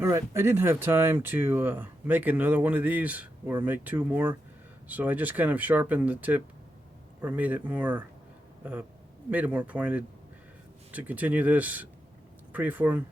Alright, I didn't have time to make another one of these or make two more, so I just kind of sharpened the tip or uh, made it more pointed to continue this preform,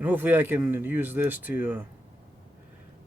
and hopefully I can use this to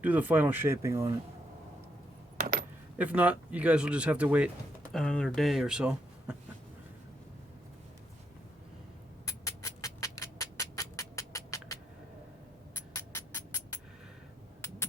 do the final shaping on it. If not, you guys will just have to wait another day or so.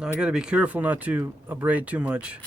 Now I got to be careful not to abrade too much.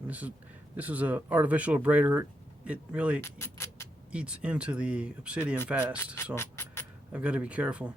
And this is a artificial abrader. It really eats into the obsidian fast, so I've got to be careful.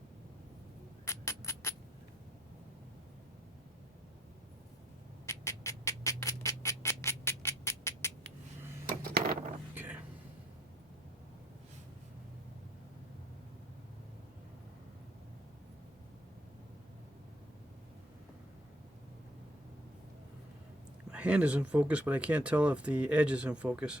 Hand is in focus, but I can't tell if the edge is in focus.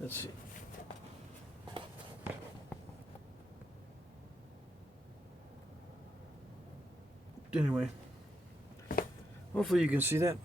Let's see. Anyway, hopefully you can see that.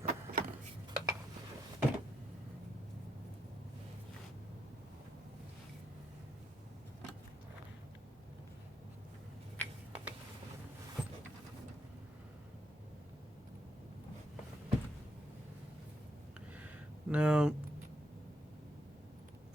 Now,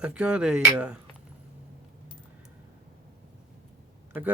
I've got a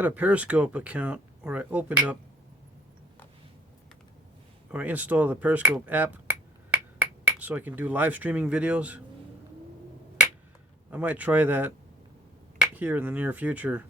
Periscope account where I opened up or I installed the Periscope app so I can do live streaming videos. I might try that here in the near future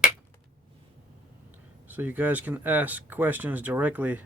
so you guys can ask questions directly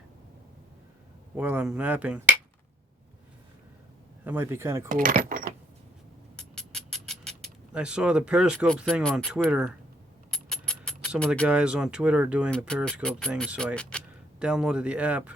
while I'm napping. That might be kind of cool. I saw the Periscope thing on Twitter. Some of the guys on Twitter are doing the Periscope thing, so I downloaded the app.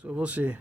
So we'll see.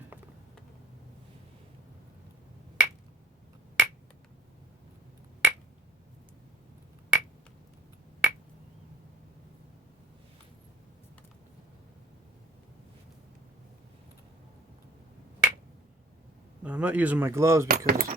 Now, I'm not using my gloves because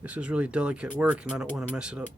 this is really delicate work and I don't want to mess it up.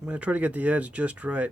I'm going to try to get the edge just right.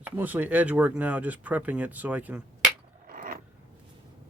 It's mostly edge work now, just prepping it so I can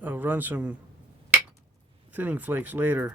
run some thinning flakes later.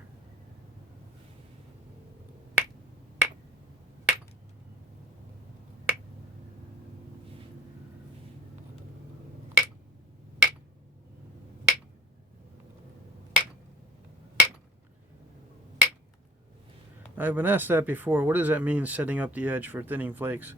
I've been asked that before. What does that mean, setting up the edge for thinning flakes?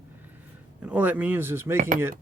And all that means is making it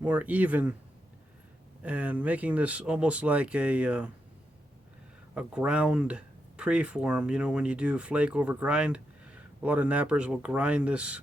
more even and making this almost like a ground preform. You know, when you do flake over grind, a lot of nappers will grind this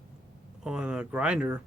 on a grinder,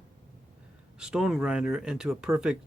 stone grinder, into a perfect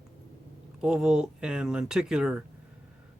oval and lenticular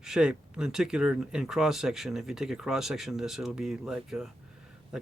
shape. Lenticular in cross section. If you take a cross section of this, it'll be like a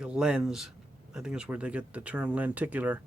lens. I think that's where they get the term lenticular.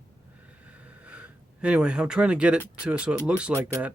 Anyway, I'm trying to get it to so it looks like that,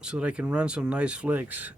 so that I can run some nice flakes.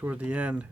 toward the end.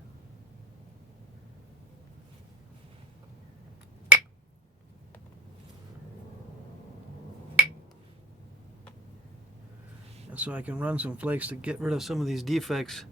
And so I can run some flakes to get rid of some of these defects,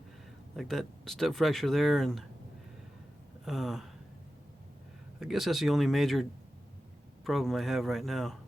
like that step fracture there, and I guess that's the only major problem I have right now.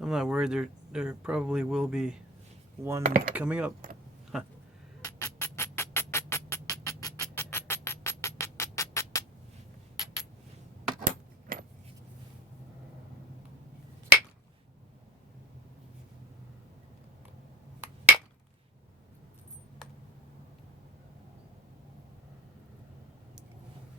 I'm not worried. There probably will be one coming up. Huh.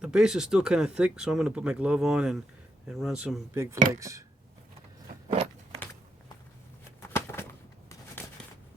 The base is still kind of thick, so I'm going to put my glove on and run some big flakes.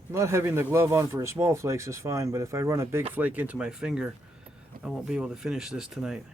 Not having the glove on for small flakes is fine, but if I run a big flake into my finger, I won't be able to finish this tonight.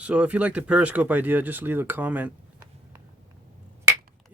So if you like the periscope idea, just leave a comment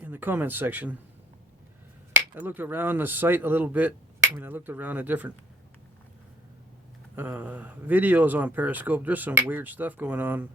in the comments section. I looked around the site a little bit. I looked around at different videos on Periscope. There's some weird stuff going on.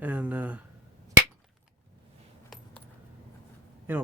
And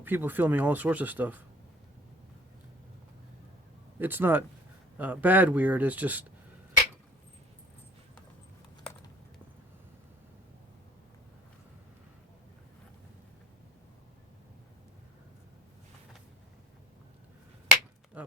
people filming all sorts of stuff. It's not bad weird, it's just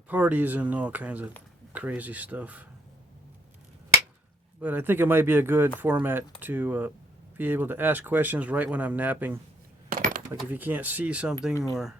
parties and all kinds of crazy stuff. But I think it might be a good format to be able to ask questions right when I'm napping. Like if you can't see something or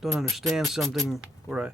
don't understand something, or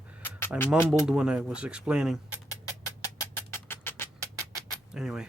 I mumbled when I was explaining. Anyway.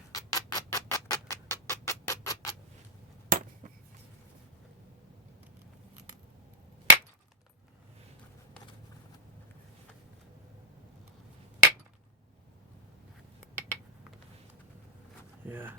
Yeah.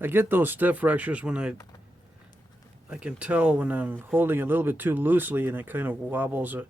I get those step fractures when I can tell when I'm holding it a little bit too loosely and it kind of wobbles and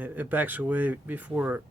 it backs away before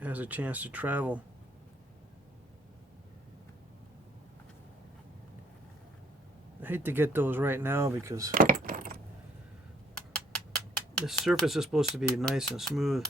it has a chance to travel. I hate to get those right now because the surface is supposed to be nice and smooth.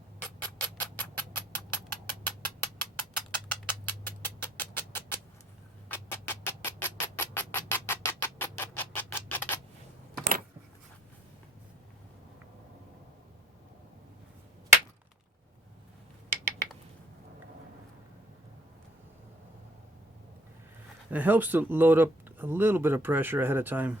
And it helps to load up a little bit of pressure ahead of time.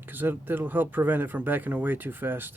Because that'll help prevent it from backing away too fast.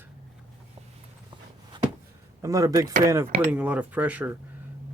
I'm not a big fan of putting a lot of pressure,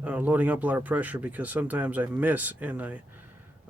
loading up a lot of pressure, because sometimes I miss and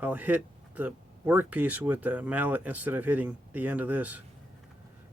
I'll hit the workpiece with the mallet instead of hitting the end of this.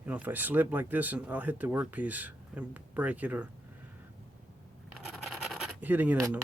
If I slip like this, and I'll hit the workpiece and break it, or hitting it in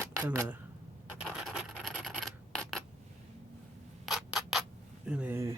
a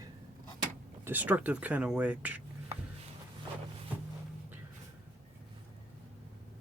destructive kind of way.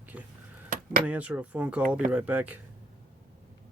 Okay, I'm going to answer a phone call. I'll be right back.